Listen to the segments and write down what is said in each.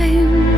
Calling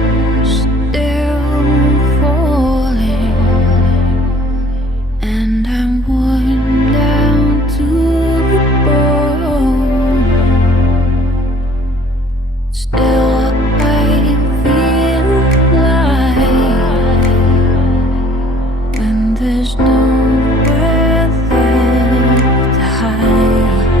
there's nowhere left to hide.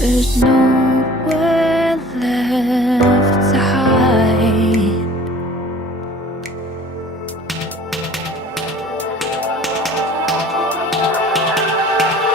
There's nowhere left to hide.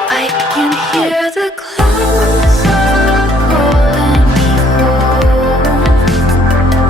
I can hear the clouds are calling me home.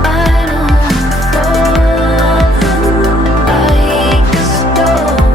I don't fall like a stone,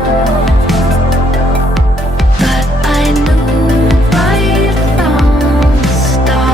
but I knew right from the start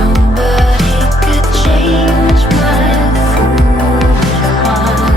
nobody could change my foolish heart.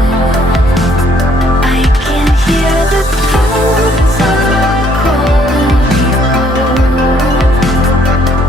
I can hear the clouds are calling me home.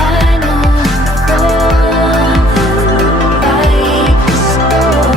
I know I'm falling like a stone,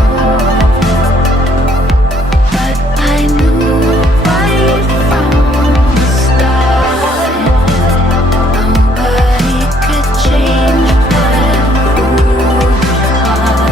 but I knew right from the start nobody could change my foolish heart.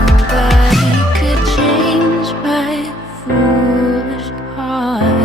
Nobody could change my foolish heart.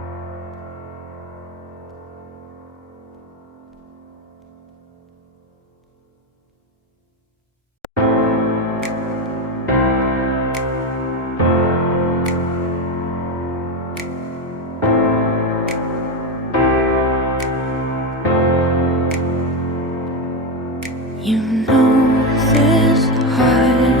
You know this heart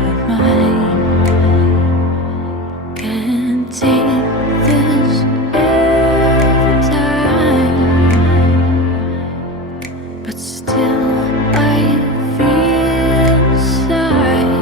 of mine can't take this every time, but still I feel inside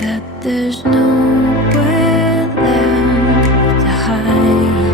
that there's nowhere left to hide.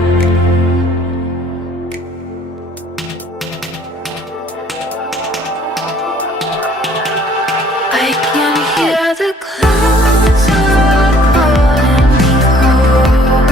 I can hear the clouds are calling me home.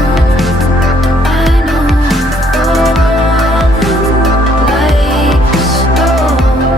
I know I'm falling like a stone,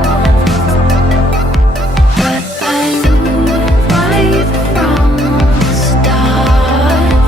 but I knew right from the start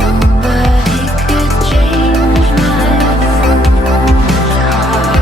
nobody could change my foolish heart.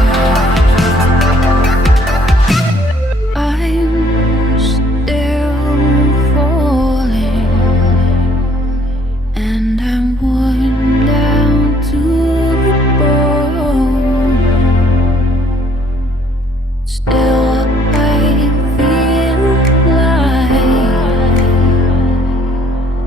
I'm still falling, and I'm worn down to the bone. Still I feel alive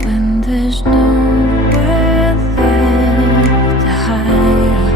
when there's nowhere left to hide.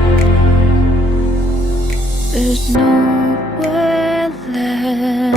There's nowhere left